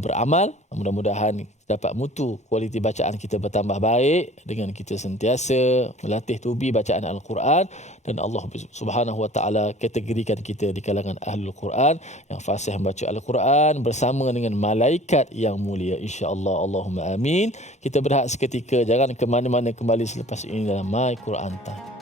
beramal, mudah-mudahan dapat mutu kualiti bacaan kita bertambah baik dengan kita sentiasa melatih tubi bacaan Al-Quran, dan Allah Subhanahu Wa Taala kategorikan kita di kalangan Ahlul Quran yang fasih membaca Al-Quran bersama dengan malaikat yang mulia, insya-Allah. Allahumma amin. Kita berehat seketika, jangan ke mana-mana, kembali selepas ini dalam My Quran Time.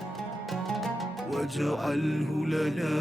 واجعله لنا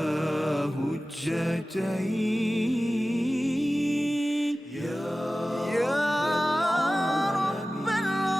هجتين يا رب العالمين.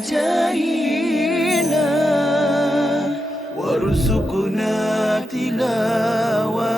جاهنا وارزقنا تلاوته.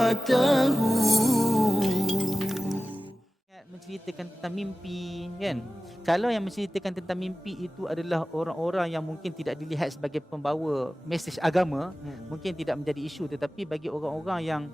Menceritakan tentang mimpi, kan? Kalau yang menceritakan tentang mimpi itu adalah orang-orang yang mungkin tidak dilihat sebagai pembawa mesej agama, mungkin tidak menjadi isu, tetapi bagi orang-orang yang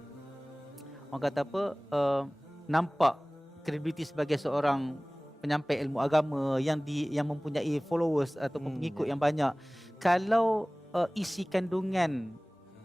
orang kata apa, nampak kredibiliti sebagai seorang penyampai ilmu agama yang mempunyai followers ataupun pengikut yang banyak, kalau isi kandungan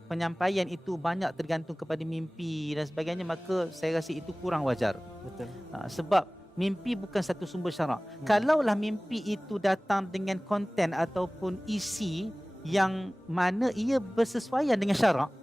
penyampaian itu banyak tergantung kepada mimpi dan sebagainya, maka saya rasa itu kurang wajar. Betul. Sebab mimpi bukan satu sumber syarak. Kalaulah mimpi itu datang dengan konten ataupun isi yang mana ia bersesuaian dengan syarak,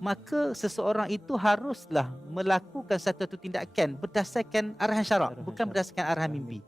maka seseorang itu haruslah melakukan satu tindakan berdasarkan arahan syarak, bukan berdasarkan arahan mimpi.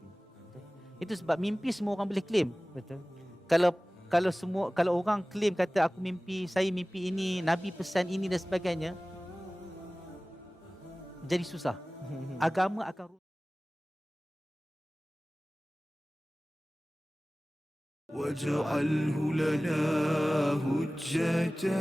Itu sebab mimpi semua orang boleh claim. Betul. Kalau orang claim kata aku mimpi, saya mimpi ini, Nabi pesan ini dan sebagainya, jadi susah. Agama akan واجعله لنا هجتين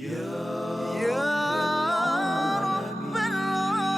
يا رب العالمين.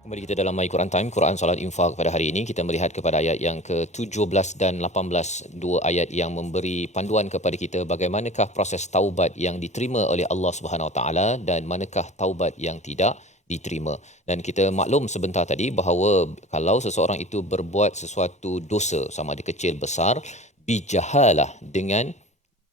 Kembali kita dalam My Quran Time, Quran Salat Infak pada hari ini. Kita melihat kepada ayat yang ke-17 dan 18, dua ayat yang memberi panduan kepada kita bagaimanakah proses taubat yang diterima oleh Allah Subhanahu Wa Taala dan manakah taubat yang tidak diterima. Dan kita maklum sebentar tadi bahawa kalau seseorang itu berbuat sesuatu dosa, sama ada kecil besar, bijahalah, dengan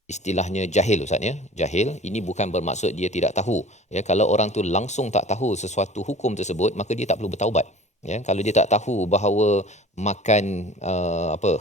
istilahnya jahil, Ustaz ya. Jahil ini bukan bermaksud dia tidak tahu. Ya, kalau orang tu langsung tak tahu sesuatu hukum tersebut, maka dia tak perlu bertaubat. Ya, kalau dia tak tahu bahawa makan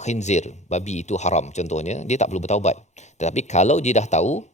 khinzir, babi itu haram contohnya, dia tak perlu bertaubat. Tetapi kalau dia dah tahu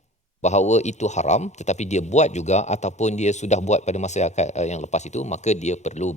bahawa itu haram tetapi dia buat juga ataupun dia sudah buat pada masa yang lepas itu, maka dia perlu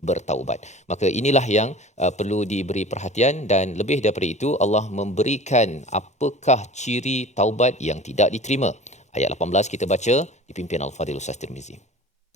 bertaubat. Maka inilah yang perlu diberi perhatian, dan lebih daripada itu Allah memberikan apakah ciri taubat yang tidak diterima. Ayat 18 kita baca dipimpin Al-Fadhil Ustaz Tirmizi.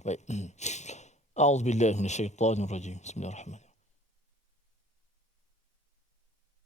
Baik. A'udzubillahi minasyaitonirrajim. Bismillahirrahmanirrahim.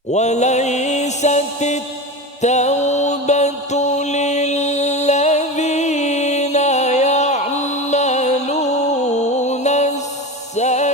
وَلَيْسَتِ التَّوْبَةُ لِلَّذِينَ يَعْمَلُونَ السَّيِّئَاتِ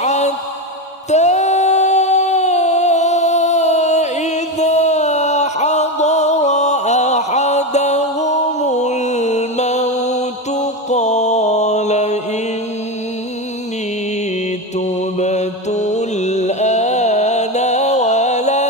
حَتَّى إِذَا حَضَرَ أَحَدَهُمُ الْمَوْتُ قَالَ إِنِّي تُبْتُ الْآنَ وَلَا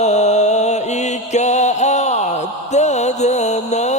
أولئك أعتدنا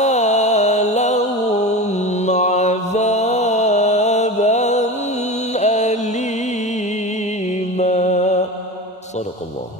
لهم عذابا أليما. صدق الله.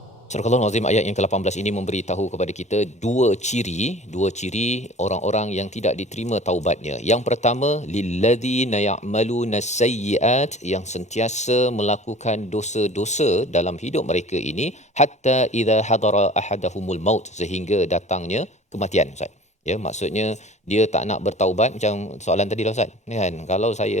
Surah Al-Azim ayat yang ke-18 ini memberitahu kepada kita dua ciri orang-orang yang tidak diterima taubatnya. Yang pertama, lilladzina ya'maluna sayyi'at, yang sentiasa melakukan dosa-dosa dalam hidup mereka ini, hatta idza hadara ahadahumul maut, sehingga datangnya kematian, Ustaz. Ya, maksudnya dia tak nak bertaubat, macam soalan tadi lah Ustaz, kan? Kalau saya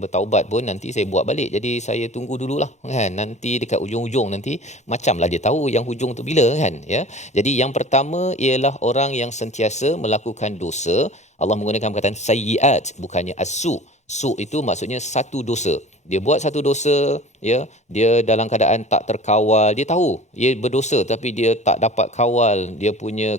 bertaubat pun nanti saya buat balik, jadi saya tunggu dululah, kan? Nanti dekat ujung-ujung nanti macamlah dia tahu yang hujung tu bila, kan? Ya. Jadi yang pertama ialah orang yang sentiasa melakukan dosa. Allah menggunakan perkataan sayyiat, bukannya as-su. Su itu maksudnya satu dosa. Dia buat satu dosa, ya, dia dalam keadaan tak terkawal, dia tahu dia berdosa tapi dia tak dapat kawal dia punya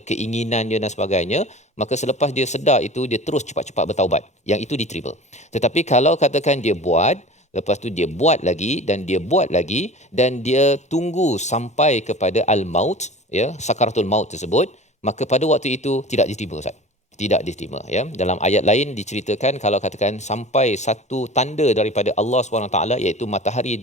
keinginan dia dan sebagainya, maka selepas dia sedar itu dia terus cepat-cepat bertaubat. Yang itu diterima. Tetapi kalau katakan dia buat, lepas tu dia buat lagi dan dia buat lagi dan dia tunggu sampai kepada al-maut, ya, sakaratul maut tersebut, maka pada waktu itu tidak diterima, Ustaz. Tidak diterima, ya. Dalam ayat lain diceritakan kalau katakan sampai satu tanda daripada Allah SWT, iaitu matahari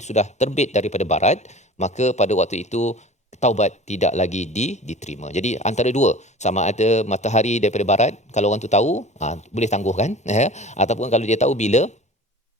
sudah terbit daripada barat, maka pada waktu itu taubat tidak lagi diterima. Jadi antara dua, sama ada matahari daripada barat, kalau orang tu tahu, boleh tangguhkan, ya, ataupun kalau dia tahu bila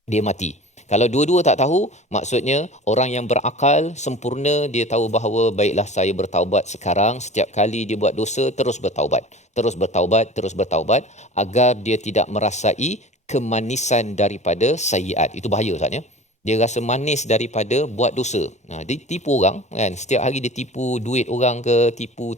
dia mati. Kalau dua-dua tak tahu, maksudnya orang yang berakal sempurna, dia tahu bahawa baiklah saya bertaubat sekarang, setiap kali dia buat dosa terus bertaubat, terus bertaubat agar dia tidak merasai kemanisan daripada sayyiat. Itu bahaya, Ustaz, ya. Dia rasa manis daripada buat dosa. Dia tipu orang, kan? Setiap hari dia tipu duit orang ke, tipu.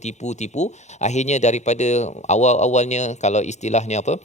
Akhirnya daripada awal-awalnya, kalau istilahnya apa,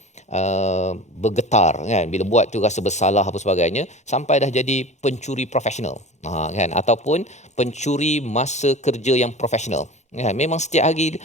bergetar, kan? Bila buat tu rasa bersalah apa sebagainya, sampai dah jadi pencuri profesional, kan? Ataupun pencuri masa kerja yang profesional, kan? Memang setiap hari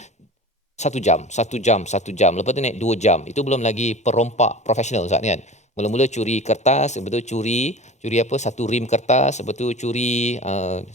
1 jam, lepas tu naik 2 jam. Itu belum lagi perompak profesional, Ustaz, kan? Mula-mula curi kertas, lepas tu curi apa, 1 rim kertas, lepas tu curi 1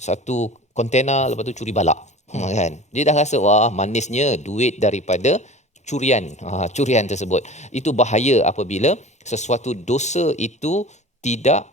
kontena, lepas tu curi balak, kan? Dia dah rasa wah manisnya duit daripada curian tersebut. Itu bahaya apabila sesuatu dosa itu tidak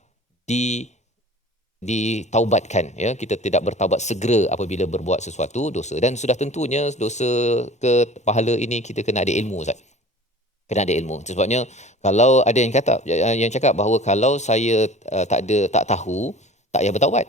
ditaubatkan, ya. Kita tidak bertaubat segera apabila berbuat sesuatu dosa, dan sudah tentunya dosa ke pahala ini kita kena ada ilmu, Ustaz. Kena ada ilmu. Sebabnya kalau ada yang cakap bahawa kalau saya tak tahu, tak payah bertaubat.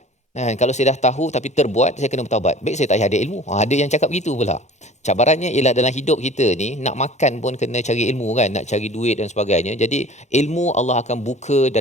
Kalau saya dah tahu tapi terbuat, saya kena bertaubat. Baik saya tak payah ada ilmu. Ada yang cakap begitu pula. Cabarannya ialah dalam hidup kita ni, nak makan pun kena cari ilmu, kan? Nak cari duit dan sebagainya. Jadi ilmu Allah akan buka.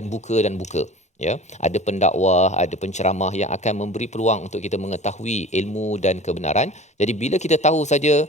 Ya, ada pendakwah, ada penceramah yang akan memberi peluang untuk kita mengetahui ilmu dan kebenaran. Jadi bila kita tahu saja,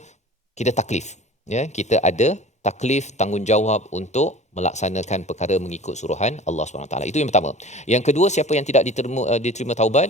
kita taklif, ya, kita ada taklif, tanggungjawab untuk melaksanakan perkara mengikut suruhan Allah SWT. Itu yang pertama. Yang kedua, siapa yang tidak diterima taubat,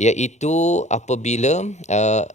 iaitu apabila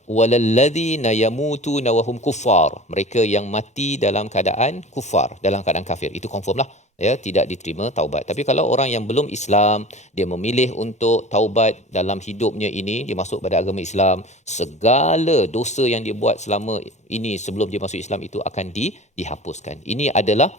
walalladzina yamutuna wa hum kuffar, mereka yang mati dalam keadaan kufar, dalam keadaan kafir. Itu confirmlah, ya, tidak diterima taubat. Tapi kalau orang yang belum Islam, dia memilih untuk taubat dalam hidupnya ini, dia masuk pada agama Islam, segala dosa yang dia buat selama ini sebelum dia masuk Islam itu akan dihapuskan. Ini adalah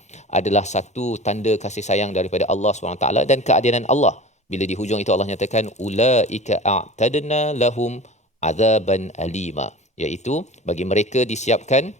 satu tanda kasih sayang daripada Allah SWT dan keadilan Allah. Bila di hujung itu Allah nyatakan ulaika a'tadna lahum azaban alima, iaitu bagi mereka disiapkan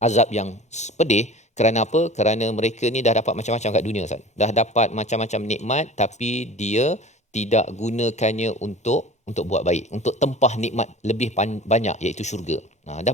azab yang pedih. Kerana apa? Kerana mereka ni dah dapat macam-macam kat dunia, Ustaz. Dah dapat macam-macam nikmat tapi dia tidak gunakannya untuk buat baik, untuk tempah nikmat lebih banyak, iaitu syurga. Dah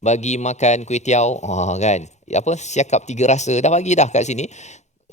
bagi makan kuih tiaw, kan? Apa, siakap 3 rasa dah bagi dah kat sini.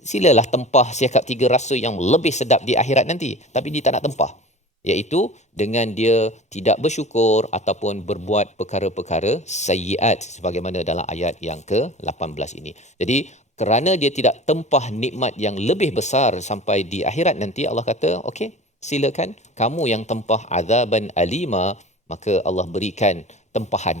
Silalah tempah siakap 3 rasa yang lebih sedap di akhirat nanti, tapi dia tak nak tempah, iaitu dengan dia tidak bersyukur ataupun berbuat perkara-perkara sayyiat sebagaimana dalam ayat yang ke-18 ini. Jadi kerana dia tidak tempah nikmat yang lebih besar sampai di akhirat nanti, Allah kata okey, silakan kamu yang tempah azaban alima, maka Allah berikan tempahan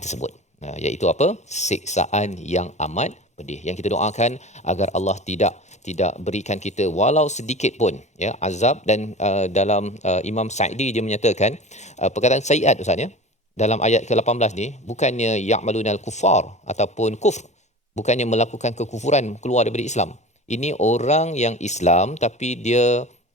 tersebut, iaitu apa? Siksaan yang amat pedih. Yang kita doakan agar Allah tidak tidak berikan kita walau sedikit pun ya azab. Dan dalam Imam Sa'di dia menyatakan perkataan sayiat Ustaz ya, dalam ayat ke-18 ni bukannya ya'malunal kufar ataupun kufr, bukannya melakukan kekufuran keluar daripada Islam. Ini orang yang Islam tapi dia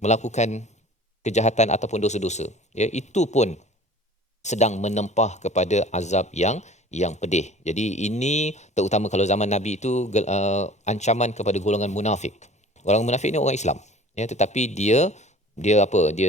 melakukan kejahatan ataupun dosa-dosa. Ya, itu pun sedang menempah kepada azab yang pedih. Jadi ini terutama kalau zaman Nabi itu ancaman kepada golongan munafik. Orang munafik ni orang Islam. Ya, tetapi dia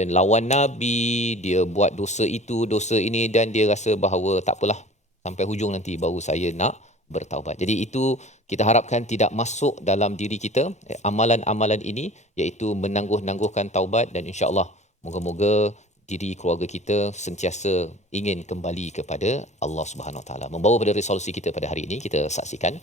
lawan Nabi, dia buat dosa itu, dosa ini dan dia rasa bahawa tak apalah sampai hujung nanti baru saya nak bertaubat. Jadi itu kita harapkan tidak masuk dalam diri kita amalan-amalan ini, iaitu menangguh-nangguhkan taubat, dan insya-Allah moga-moga diri keluarga kita sentiasa ingin kembali kepada Allah Subhanahu Wa Taala. Membawa pada resolusi kita pada hari ini kita saksikan,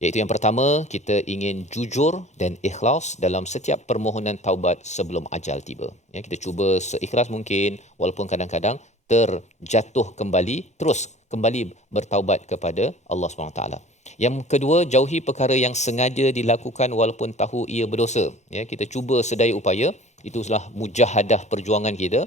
iaitu yang pertama, kita ingin jujur dan ikhlas dalam setiap permohonan taubat sebelum ajal tiba. Ya, kita cuba seikhlas mungkin walaupun kadang-kadang terjatuh kembali, terus kembali bertaubat kepada Allah Subhanahu Wa Taala. Yang kedua, jauhi perkara yang sengaja dilakukan walaupun tahu ia berdosa. Ya, kita cuba sedaya upaya, itulah mujahadah perjuangan kita.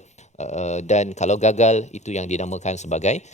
Dan kalau gagal, itu yang dinamakan sebagai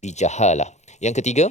dijahalah. Yang ketiga,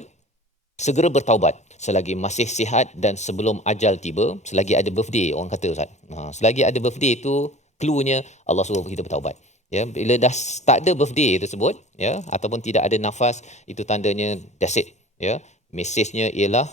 segera bertaubat selagi masih sihat dan sebelum ajal tiba, selagi ada birthday, orang kata Ustaz. Selagi ada birthday itu cluenya Allah suruh kita bertaubat. Ya, bila dah tak ada birthday tersebut, ya, ataupun tidak ada nafas, itu tandanya that's it. Ya, mesejnya ialah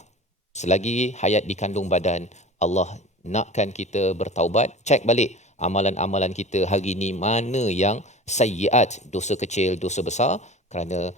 selagi hayat di kandung badan, Allah nakkan kita bertaubat. Cek balik amalan-amalan kita hari ini, mana yang sayyiat, dosa kecil, dosa besar, kerana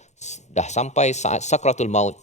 dah sampai saat sakratul maut,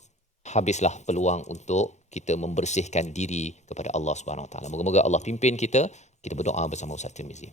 habislah peluang untuk kita membersihkan diri kepada Allah Subhanahu Wa Taala. Moga-moga Allah pimpin kita. Kita berdoa bersama Ustaz Tirmizi.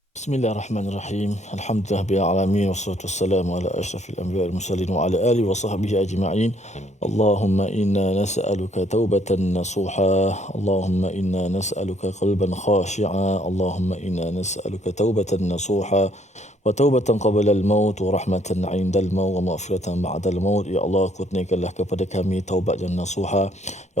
Bismillahirrahmanirrahim. Alhamdulillah rabbil alamin, wassalatu wassalamu ala asyrafil anbiya'i wal mursalin wa ala alihi wa sahbihi ajma'in. Allahumma inna nas'aluka taubatan nasuha. Allahumma inna nas'aluka qalban khashi'a. Allahumma inna nas'aluka taubatan nasuha wa taubatan qabla al-maut wa rahmatan 'inda al-maut wa maghfiratan ba'da al-maut. Ya Allah, kurniakanlah kepada kami taubat yang nasuha. Ya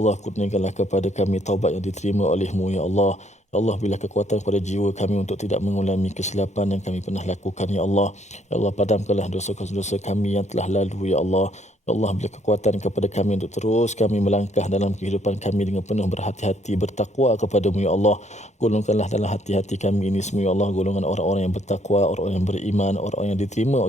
Allah, kurniakanlah kepada kami taubat yang diterima oleh-Mu ya Allah. Ya Allah, bila kekuatan kepada jiwa kami untuk tidak mengulangi kesilapan yang kami pernah lakukan, ya Allah. Ya Allah, padamkanlah dosa-dosa kami yang telah lalu, ya Allah. Ya Allah, bila kekuatan kepada kami untuk terus kami melangkah dalam kehidupan kami dengan penuh berhati-hati, bertakwa kepada-Mu, ya Allah. Golongkanlah dalam hati-hati kami ini semua, ya Allah, golongan orang-orang yang bertakwa, orang-orang yang beriman, orang-orang yang diterima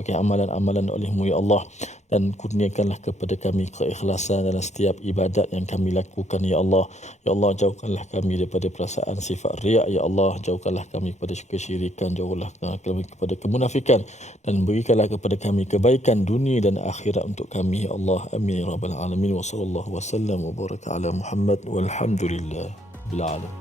amalan-amalan oleh-Mu, ya Allah. Dan kurniakanlah kepada kami keikhlasan dalam setiap ibadat yang kami lakukan, ya Allah. Ya Allah, jauhkanlah kami daripada perasaan sifat riak, ya Allah. Jauhkanlah kami kepada kesyirikan, jauhkanlah kami kepada kemunafikan, dan berikanlah kepada kami kebaikan dunia dan akhirat untuk kami, ya Allah. Amin ya rabbal alamin. Wa sallallahu wasallam wa baraka ala Muhammad walhamdulillah bil alamin.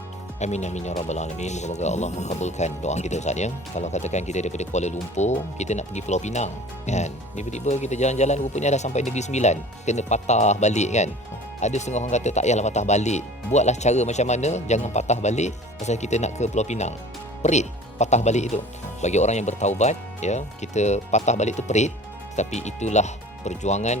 Amin amin ya rabbal alamin. Moga-moga Allah mengabulkan doa kita Ustaz ya. Kalau katakan kita daripada Kuala Lumpur, kita nak pergi Pulau Pinang kan. Tiba-tiba kita jalan-jalan rupanya dah sampai Negeri Sembilan, kena patah balik kan. Ada setengah orang kata tak payahlah patah balik. Buatlah cara macam mana, jangan patah balik pasal kita nak ke Pulau Pinang. Perit patah balik itu. Bagi orang yang bertaubat ya, kita patah balik itu perit, tapi itulah perjuangan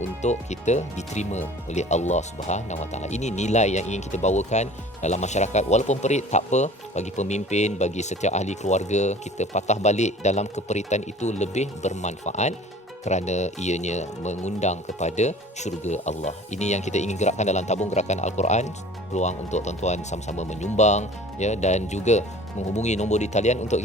untuk kita diterima oleh Allah Subhanahu Wa Taala. Ini nilai yang ingin kita bawakan dalam masyarakat. Walaupun perit tak apa, bagi pemimpin, bagi setiap ahli keluarga, kita patah balik dalam keperitan itu lebih bermanfaat kerana ianya mengundang kepada syurga Allah. Ini yang kita ingin gerakkan dalam tabung gerakan Al-Quran. Peluang untuk tuan-tuan sama-sama menyumbang ya, dan juga menghubungi nombor di talian untuk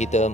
kita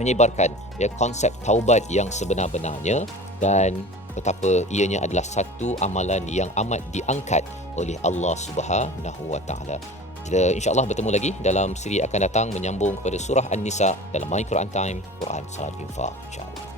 menyebarkan ya konsep taubat yang sebenar-benarnya, dan betapa ianya adalah satu amalan yang amat diangkat oleh Allah Subhanahu Wa Taala. Kita insya-Allah bertemu lagi dalam siri akan datang menyambung kepada surah An-Nisa dalam My Quran Time, Quran Salat Infaq insya-Allah.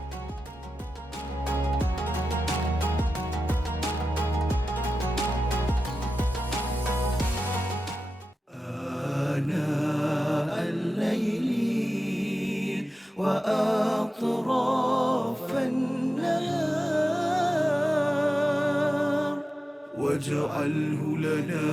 واجعله لنا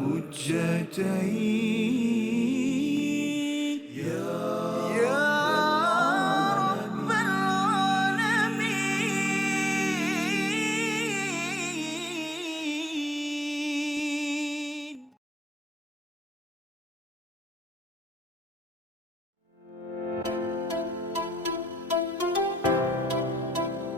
هجتين